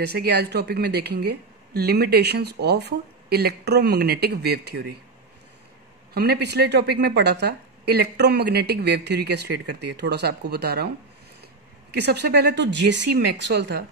जैसे कि आज टॉपिक में देखेंगे limitations of electromagnetic wave theory. हमने पिछले टॉपिक में पढ़ा था इलेक्ट्रोमैग्नेटिक वेव थ्योरी क्या स्टेट करती है। थोड़ा सा आपको बता रहा हूं कि सबसे पहले तो जेसी मैक्सवेल था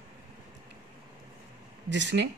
जिसने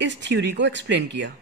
इस थ्योरी को एक्सप्लेन किया।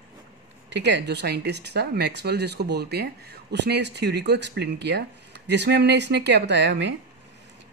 ठीक है, जो साइंटिस्ट था मैक्सवेल जिसको बोलते हैं, उसने इस थ्योरी को एक्सप्लेन किया, जिसमें हमने इसने क्या बताया हमें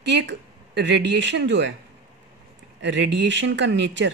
कि एक रेडिएशन जो है, रेडिएशन का nature,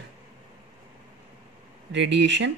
radiation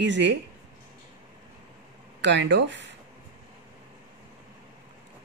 is a kind of,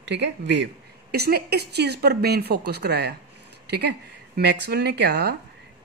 ठीक है, वेव। इसने इस चीज पर मेन फोकस कराया। ठीक है, मैक्सवेल ने कहा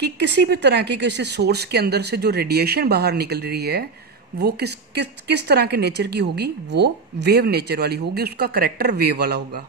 कि किसी भी तरह के किसी सोर्स के अंदर से जो रेडिएशन बाहर निकल रही है वो किस तरह के नेचर की होगी, वो वेव नेचर वाली होगी, उसका करेक्टर वेव वाला होगा।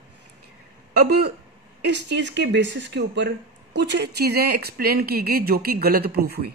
अब इस चीज के बेसिस के ऊपर कुछ चीजें एक्सप्लेन की गई जो कि गलत प्रूफ हुई।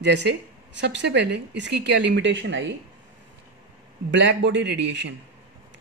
जैसे सबसे पहले इसकी क्या लिमिटेशन आई, ब्लैक बॉडी रेडिएशन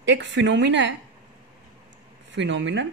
एक फिनोमिना है, phenomenon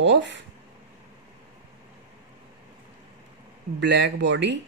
of black body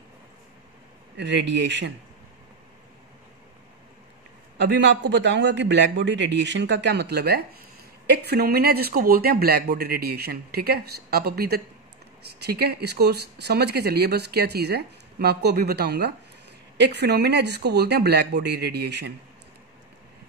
radiation. अभी मैं आपको बताऊंगा कि ब्लैक बॉडी रेडिएशन का क्या मतलब है। एक फिनोमिना है जिसको बोलते हैं ब्लैक बॉडी रेडिएशन। ठीक है, आप अभी तक, ठीक है, इसको समझ के चलिए बस क्या चीज है, मैं आपको अभी बताऊंगा। एक फिनोमिना है जिसको बोलते हैं ब्लैक बॉडी रेडिएशन।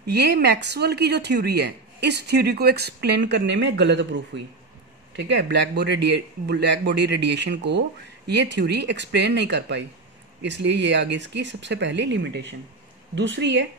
ये मैक्सवेल की जो थ्योरी है, इस थ्योरी को एक्सप्लेन करने में गलत प्रूफ हुई। ठीक है, ब्लैक बॉडी रेडिएशन को ये थ्योरी एक्सप्लेन नहीं कर पाई, इसलिए ये आगे इसकी सबसे पहली लिमिटेशन। दूसरी है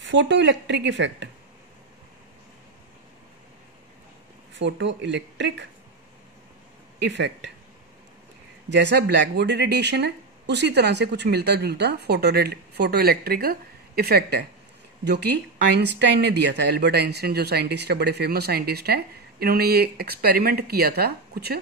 photo electric effect. Photo electric effect जैसा ब्लैक बॉडी रेडिएशन है उसी तरह से कुछ मिलता जुलता फोटो इलेक्ट्रिक इफेक्ट है, जो कि आइंस्टाइन ने दिया था। एल्बर्ट आइंस्टाइन जो साइंटिस्ट है, बड़े फेमस साइंटिस्ट हैं, इन्होंने ये एक्सपेरिमेंट किया था कुछ,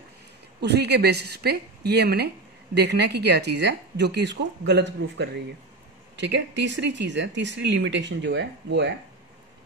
उसी के बेसिस पे ये हमने देखना है कि क्या चीज है जो कि इसको गलत प्रूफ कर रही है। ठीक है, तीसरी चीज है, तीसरी लिमिटेशन जो है वो है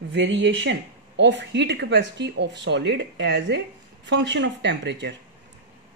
variation of heat capacity of solid as a function of temperature.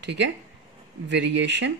ठीक है, variation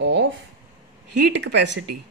of heat capacity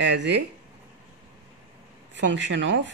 as a function of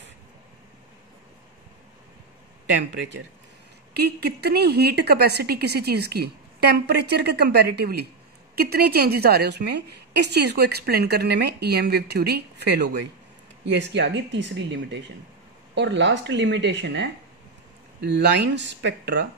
temperature, कि कितनी हीट कैपेसिटी किसी चीज की टेम्परेचर के कंपैरेटिवली कितने चेंजेस आ रहे हैं उसमें, इस चीज को एक्सप्लेन करने में ईएम वेव थ्योरी फेल हो गई। ये इसकी आगे तीसरी लिमिटेशन। और लास्ट लिमिटेशन है line spectra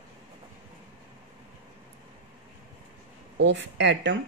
of atom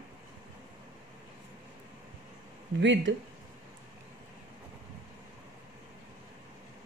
with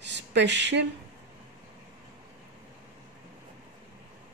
special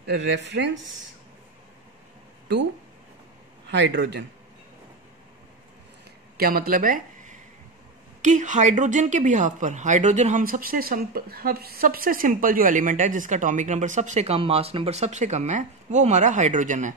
reference to hydrogen. क्या मतलब है कि हाइड्रोजन के बिहाफ पर, हाइड्रोजन हम सबसे सिंपल जो एलिमेंट है जिसका एटॉमिक नंबर सबसे कम, मास नंबर सबसे कम है, वो हमारा हाइड्रोजन है।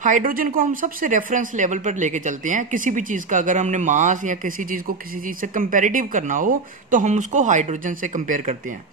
हाइड्रोजन को हम सबसे रेफरेंस लेवल पर लेके चलते हैं। किसी भी चीज का अगर हमने मास या किसी चीज को किसी चीज से कंपैरेटिव करना हो तो हम उसको हाइड्रोजन से कंपेयर करते हैं।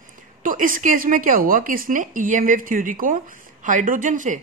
तो इस केस में क्या हुआ कि इसने ईएम वेव थ्योरी को हाइड्रोजन से,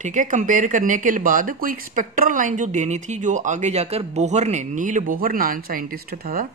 ठीक है, कंपेयर करने के बाद कोई स्पेक्ट्रल लाइन जो देनी थी, जो आगे जाकर बोहर ने, नील बोहर नाम साइंटिस्ट था,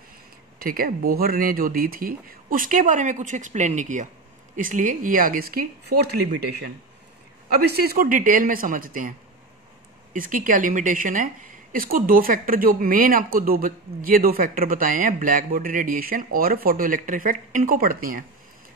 ठीक है, बोहर ने जो दी थी उसके बारे में कुछ एक्सप्लेन नहीं किया, इसलिए ये आगे इसकी फोर्थ लिमिटेशन। अब इस चीज को डिटेल में समझते हैं, इसकी क्या लिमिटेशन है। इसको दो फैक्टर जो मेन आपको ये दो फैक्टर बताए हैं, ब्लैक बॉडी रेडिएशन और फोटो इलेक्ट्रिक इफेक्ट, इनको पढ़ते हैं।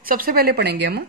सबसे पहले पढ़ेंगे हम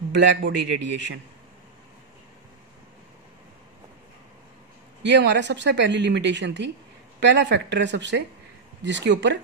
ब्लैक बॉडी रेडिएशन। ये हमारा सबसे पहली लिमिटेशन थी, पहला फैक्टर है सबसे जिसके ऊपर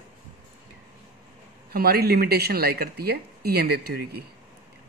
हमारी लिमिटेशन लाई करती है ईएम वेव थ्योरी की।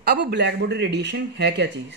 अब ब्लैक बॉडी रेडिएशन है क्या चीज,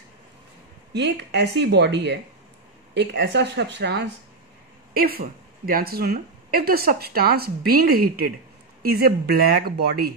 ये एक ऐसी बॉडी है, एक ऐसा सब्सटेंस, इफ, ध्यान से सुनना, if the substance being heated is a black body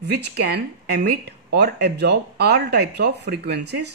which can emit or absorb all types of frequencies,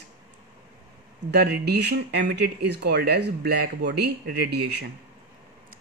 the radiation emitted is called as black body radiation।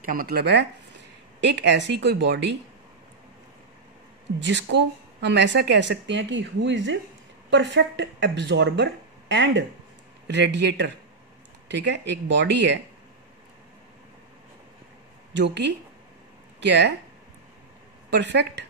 क्या मतलब है एक ऐसी कोई बॉडी जिसको हम ऐसा कह सकते हैं कि who is a perfect absorber and radiator. ठीक है, एक बॉडी है जो कि क्या है, perfect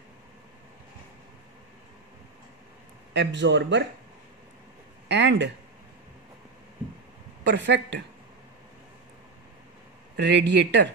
absorber and perfect radiator.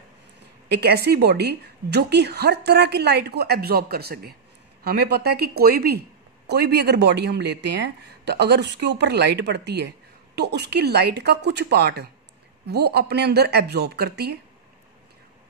एक ऐसी बॉडी जो कि हर तरह की लाइट को एब्जॉर्ब कर सके। हमें पता है कि कोई भी अगर बॉडी हम लेते हैं तो अगर उसके ऊपर लाइट पड़ती है तो उसकी लाइट का कुछ पार्ट वो अपने अंदर एब्जॉर्ब करती है,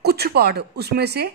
कुछ पार्ट उसमें से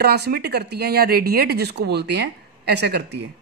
ट्रांसमिट करती है या रेडिएट जिसको बोलते हैं, ऐसा करती है।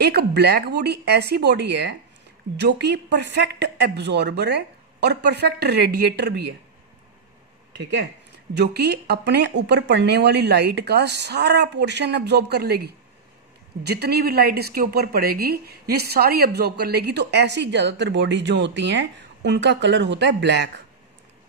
एक ब्लैक बॉडी ऐसी बॉडी है जो कि परफेक्ट एब्जॉर्बर है और परफेक्ट रेडिएटर भी है। ठीक है, जो कि अपने ऊपर पड़ने वाली लाइट का सारा पोर्शन एब्जॉर्ब कर लेगी। जितनी भी लाइट इसके ऊपर पड़ेगी ये सारी एब्जॉर्ब कर लेगी। तो ऐसी ज्यादातर बॉडी जो होती हैं उनका कलर होता है ब्लैक।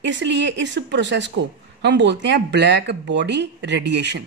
इसलिए इस प्रोसेस को हम बोलते हैं ब्लैक बॉडी रेडिएशन।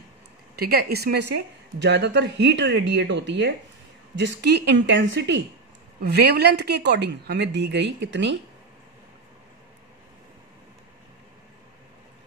ठीक है, इसमें से ज्यादातर हीट रेडिएट होती है जिसकी इंटेंसिटी वेवलेंथ के अकॉर्डिंग हमें दी गई कितनी।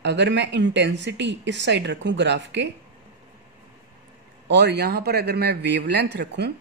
अगर मैं इंटेंसिटी इस साइड रखूं ग्राफ के और यहां पर अगर मैं वेवलेंथ रखूं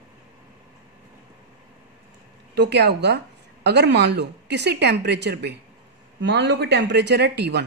तो क्या होगा, अगर मान लो किसी टेम्परेचर पे, मान लो कि टेम्परेचर है T1,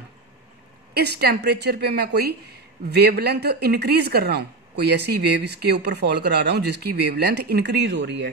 इस टेम्परेचर पे मैं कोई वेवलेंथ इंक्रीज कर रहा हूं, कोई ऐसी वेव इसके ऊपर फॉल करा रहा हूं जिसकी वेवलेंथ इंक्रीज हो रही है,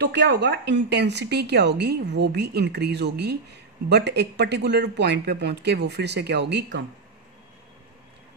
तो क्या होगा, इंटेंसिटी क्या होगी, वो भी इंक्रीज होगी, बट एक पर्टिकुलर पॉइंट पे पहुंच के वो फिर से क्या होगी, कम।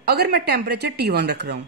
अगर मैं टेम्परेचर T1 रख रहा हूं,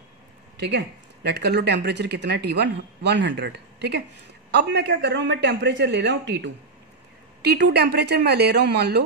ठीक है, लेट कर लो टेम्परेचर कितना है T1 100। ठीक है, अब मैं क्या कर रहा हूं, मैं टेम्परेचर ले रहा हूं T2 टेम्परेचर मैं ले रहा हूं मान लो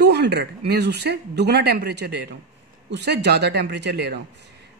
200, मीन्स उससे दुगना टेम्परेचर ले रहा हूं, उससे ज्यादा टेम्परेचर ले रहा हूं।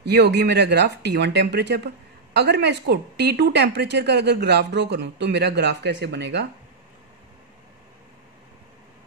ये होगी मेरा ग्राफ T1 टेम्परेचर पर। अगर मैं इसको T2 टेम्परेचर का अगर ग्राफ ड्रॉ करूं तो मेरा ग्राफ कैसे बनेगा,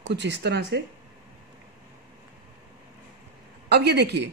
कुछ इस तरह से। अब ये देखिए,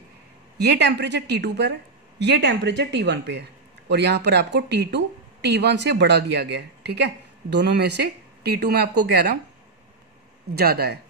ये टेम्परेचर T2 पर है, ये टेम्परेचर T1 पे है, और यहां पर आपको T2 T1 से बड़ा दिया गया है। ठीक है, दोनों में से T2 में आपको कह रहा हूं ज्यादा है।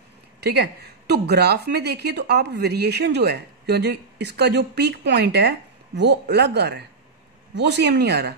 ठीक है, तो ग्राफ में देखिए तो आप वेरिएशन जो है, जो इसका जो पीक पॉइंट है वो अलग आ रहा है, वो सेम नहीं आ रहा।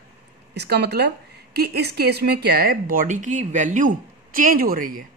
इसका मतलब कि इस केस में क्या है, बॉडी की वैल्यू चेंज हो रही है।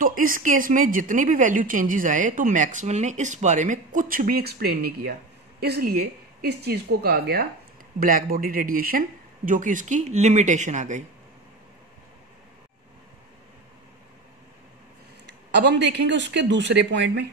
तो इस केस में जितनी भी वैल्यू चेंजेस आए तो मैक्सवेल ने इस बारे में कुछ भी एक्सप्लेन नहीं किया, इसलिए इस चीज को कहा गया ब्लैक बॉडी रेडिएशन, जो कि इसकी लिमिटेशन आ गई। अब हम देखेंगे उसके दूसरे पॉइंट में,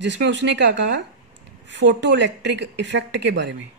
जिसमें उसने क्या कहा, फोटो इलेक्ट्रिक इफेक्ट के बारे में।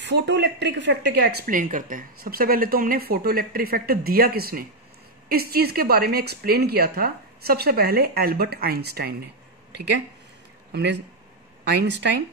फोटो इलेक्ट्रिक इफेक्ट क्या एक्सप्लेन करते हैं। सबसे पहले तो हमने फोटो इलेक्ट्रिक इफेक्ट दिया किसने, इस चीज के बारे में एक्सप्लेन किया था सबसे पहले एल्बर्ट आइंस्टाइन ने। ठीक है, हमने आइंस्टाइन,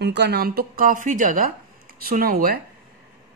उनका नाम तो काफी ज्यादा सुना हुआ है।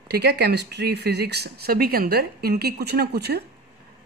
ठीक है, केमिस्ट्री फिजिक्स सभी के अंदर इनकी कुछ ना कुछ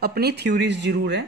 अपनी थ्योरीज जरूर है।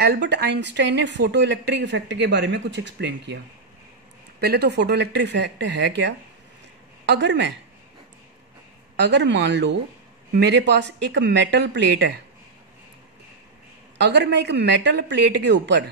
एल्बर्ट आइंस्टाइन ने फोटो इलेक्ट्रिक इफेक्ट के बारे में कुछ एक्सप्लेन किया। पहले तो फोटो इलेक्ट्रिक इफेक्ट है क्या, अगर मान लो मेरे पास एक मेटल प्लेट है, अगर मैं एक मेटल प्लेट के ऊपर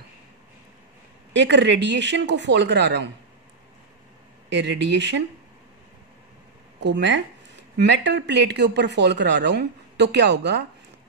एक रेडिएशन को फॉल करा रहा हूं, ए रेडिएशन को मैं मेटल प्लेट के ऊपर फॉल करा रहा हूं, तो क्या होगा,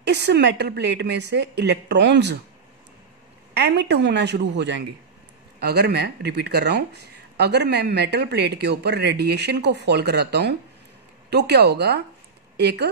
इस मेटल प्लेट में से इलेक्ट्रॉन्स एमिट होना शुरू हो जाएंगे। अगर मैं रिपीट कर रहा हूं, अगर मैं मेटल प्लेट के ऊपर रेडिएशन को फॉल कराता हूं तो क्या होगा, एक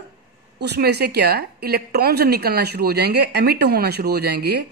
उसमें से क्या है, इलेक्ट्रॉन्स निकलना शुरू हो जाएंगे, एमिट होना शुरू हो जाएंगे।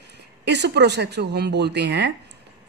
इस प्रोसेस को हम बोलते हैं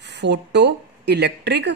फोटो इलेक्ट्रिक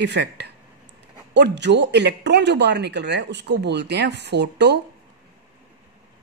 इफेक्ट। और जो इलेक्ट्रॉन जो बाहर निकल रहा है उसको बोलते हैं फोटो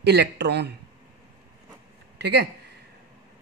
इलेक्ट्रॉन। ठीक है,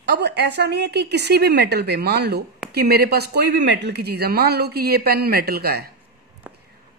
अब ऐसा नहीं है कि किसी भी मेटल पे, मान लो कि मेरे पास कोई भी मेटल की चीज है, मान लो कि ये पेन मेटल का है,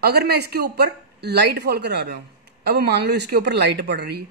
अगर मैं इसके ऊपर लाइट फॉल करा रहा हूं, अब मान लो इसके ऊपर लाइट पड़ रही है,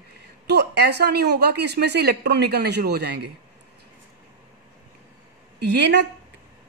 तो ऐसा नहीं होगा कि इसमें से इलेक्ट्रॉन निकलने शुरू हो जाएंगे। ये ना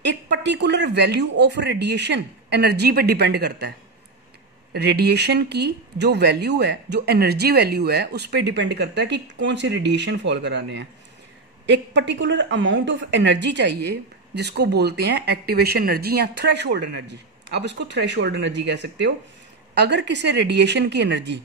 एक particular value of radiation energy पे डिपेंड करता है। रेडिएशन की जो वैल्यू है, जो एनर्जी वैल्यू है, उस पर डिपेंड करता है कि कौन सी रेडिएशन फॉल कराने हैं। एक पर्टिकुलर अमाउंट ऑफ एनर्जी चाहिए जिसको बोलते हैं एक्टिवेशन एनर्जी या थ्रेशोल्ड एनर्जी। आप इसको थ्रेशोल्ड एनर्जी कह सकते हो। अगर किसी रेडिएशन की एनर्जी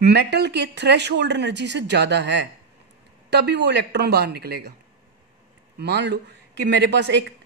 मेटल के थ्रेशोल्ड एनर्जी से ज्यादा है तभी वो इलेक्ट्रॉन बाहर निकलेगा। मान लो कि मेरे पास एक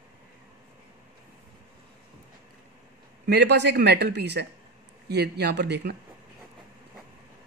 मेटल पीस है, ये यहां पर देखना,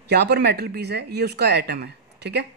यहां पर मेटल पीस है, ये उसका एटम है, ठीक है।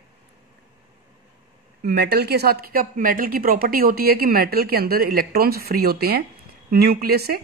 मेटल के साथ क्या मेटल की प्रॉपर्टी होती है कि मेटल के अंदर इलेक्ट्रॉन्स फ्री होते हैं, न्यूक्लियस से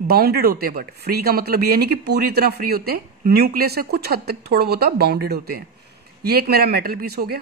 बाउंडेड होते हैं, बट फ्री का मतलब ये नहीं कि पूरी तरह फ्री होते हैं, न्यूक्लियस से कुछ हद तक थोड़ा बहुत बाउंडेड होते हैं। ये एक मेरा मेटल पीस हो गया।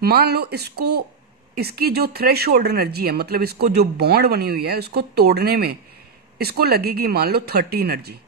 मान लो इसकी जो थ्रेशोल्ड एनर्जी है, मतलब इसको जो बॉन्ड बनी हुई है उसको तोड़ने में इसको लगेगी मान लो 30 एनर्जी,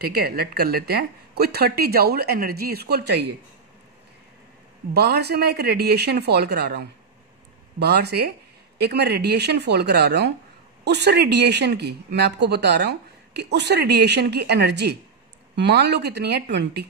ठीक है। लेट कर लेते हैं कोई 30 जाउल एनर्जी इसको चाहिए। बाहर से मैं एक रेडिएशन फॉल करा रहा हूं, बाहर से एक मैं रेडिएशन फॉल करा रहा हूं। उस रेडिएशन की मैं आपको बता रहा हूं कि उस रेडिएशन की एनर्जी मान लो कितनी है, 20।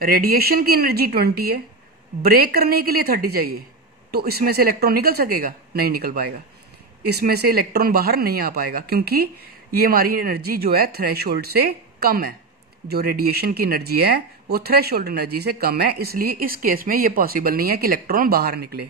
रेडिएशन की एनर्जी 20 है, ब्रेक करने के लिए 30 चाहिए, तो इसमें से इलेक्ट्रॉन निकल सकेगा? नहीं निकल पाएगा। इसमें से इलेक्ट्रॉन बाहर नहीं आ पाएगा क्योंकि ये हमारी एनर्जी जो है थ्रेशोल्ड से कम है। जो रेडिएशन की एनर्जी है वो थ्रेशोल्ड एनर्जी से कम है, इसलिए इस केस में ये पॉसिबल नहीं है कि इलेक्ट्रॉन बाहर निकले।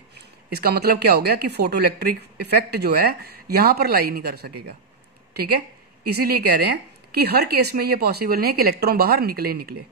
इसका मतलब क्या हो गया कि फोटो इलेक्ट्रिक इफेक्ट जो है यहां पर लाई नहीं कर सकेगा, ठीक है। इसीलिए कह रहे हैं कि हर केस में ये पॉसिबल नहीं है कि इलेक्ट्रॉन बाहर निकले।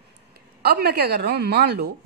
अब मैं क्या कर रहा हूं, मान लो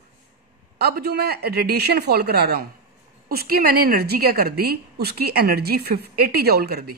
अब जो मैं रेडिएशन फॉल करा रहा हूं उसकी मैंने एनर्जी क्या कर दी, उसकी एनर्जी 80 जाउल कर दी।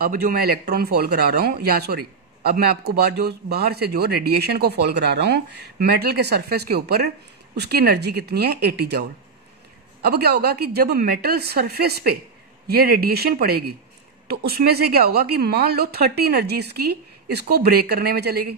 अब जो मैं इलेक्ट्रॉन फॉल करा रहा हूं, या सॉरी, अब मैं आपको बाहर से जो रेडिएशन को फॉल करा रहा हूं मेटल के सरफेस के ऊपर, उसकी एनर्जी कितनी है, 80 जाउल। अब क्या होगा कि जब मेटल सरफेस पे ये रेडिएशन पड़ेगी तो उसमें से क्या होगा कि मान लो 30 एनर्जी इसको ब्रेक करने में चलेगी,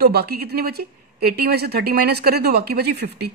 तो बाकी कितनी बची, 80 में से 30 माइनस करें तो बाकी बची 50।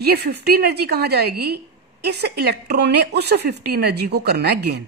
ये 50 एनर्जी कहां जाएगी, इस इलेक्ट्रॉन ने उस 50 एनर्जी को करना है गेन।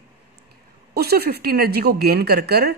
उस 50 एनर्जी को गेन कर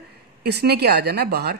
इसने क्या आ जाना है बाहर,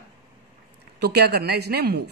तो क्या करना है, इसने मूव।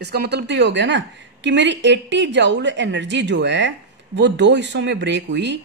इसका मतलब तो ये हो गया ना कि मेरी 80 जाउल एनर्जी जो है वो दो हिस्सों में ब्रेक हुई,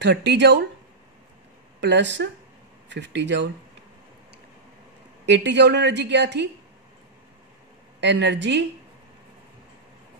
30 joule plus 50 joule. 80 joule energy क्या थी, energy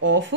of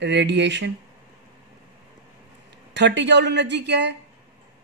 radiation. 30 joule energy क्या है,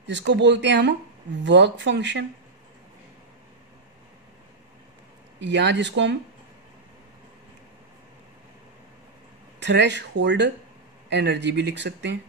जिसको बोलते हैं हम वर्क फंक्शन, या जिसको हम थ्रेश होल्ड एनर्जी भी लिख सकते हैं।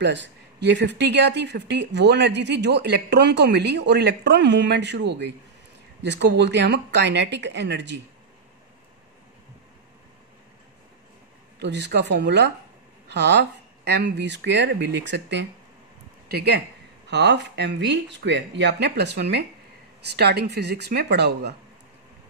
प्लस ये 50 क्या थी, 50 वो एनर्जी थी जो इलेक्ट्रॉन को मिली और इलेक्ट्रॉन मूवमेंट शुरू हो गई, जिसको बोलते हैं हम काइनेटिक एनर्जी। तो जिसका फॉर्मूला ½ mv² भी लिख सकते हैं, ठीक है। ½ mv², ये आपने +1 में स्टार्टिंग फिजिक्स में पढ़ा होगा,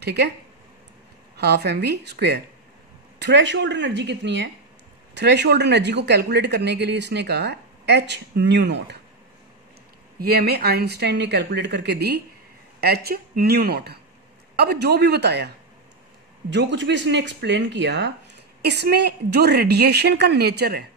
ठीक है। ½ mv²। थ्रेशोल्ड एनर्जी कितनी है, थ्रेशोल्ड एनर्जी को कैलकुलेट करने के लिए इसने कहा h/ν0। ये हमें आइंस्टाइन ने कैलकुलेट करके दी h/ν0। अब जो भी बताया, जो कुछ भी इसने एक्सप्लेन किया, इसमें जो रेडिएशन का नेचर है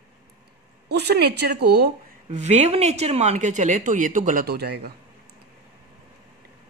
उस नेचर को वेव नेचर मान के चले तो ये तो गलत हो जाएगा।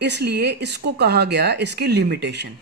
इसलिए इसको कहा गया इसकी लिमिटेशन।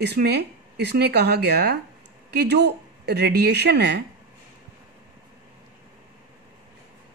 इसमें इसने कहा गया कि जो रेडिएशन है,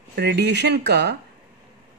रेडिएशन का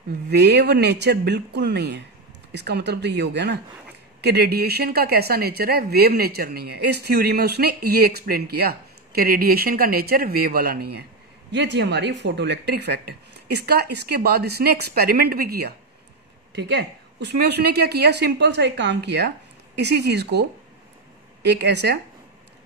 वेव नेचर बिल्कुल नहीं है। इसका मतलब तो ये हो गया ना कि रेडिएशन का कैसा नेचर है, वेव नेचर नहीं है। इस थ्योरी में उसने ये एक्सप्लेन किया कि रेडिएशन का नेचर वेव वाला नहीं है। ये थी हमारी फोटोइलेक्ट्रिक इफेक्ट। इसके बाद इसने एक्सपेरिमेंट भी किया, ठीक है। उसमें उसने क्या किया, सिंपल सा एक काम किया। इसी चीज को एक ऐसा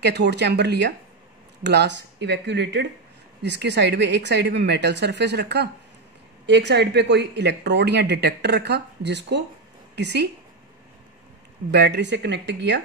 कैथोड चैम्बर लिया, ग्लास इवैक्यूलेटेड, जिसके साइड पे एक साइड पे मेटल सरफेस रखा, एक साइड पे कोई इलेक्ट्रोड या डिटेक्टर रखा जिसको किसी बैटरी से कनेक्ट किया।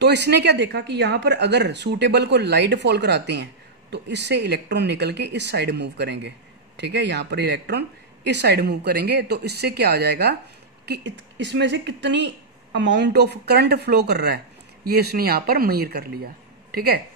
तो इसने क्या देखा कि यहां पर अगर सूटेबल को लाइट फॉल कराते हैं तो इससे इलेक्ट्रॉन निकल के इस साइड मूव करेंगे। ठीक है, यहां पर इलेक्ट्रॉन इस साइड मूव करेंगे तो इससे क्या आ जाएगा कि इसमें से कितनी अमाउंट ऑफ करंट फ्लो कर रहा है ये इसने यहां पर मेजर कर लिया। ठीक है,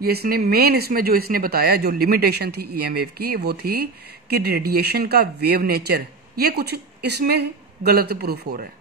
ये इसने मेन इसमें जो इसने बताया जो लिमिटेशन थी ईएम वेव की वो थी कि रेडिएशन का वेव नेचर ये कुछ इसमें गलत प्रूफ हो रहा है।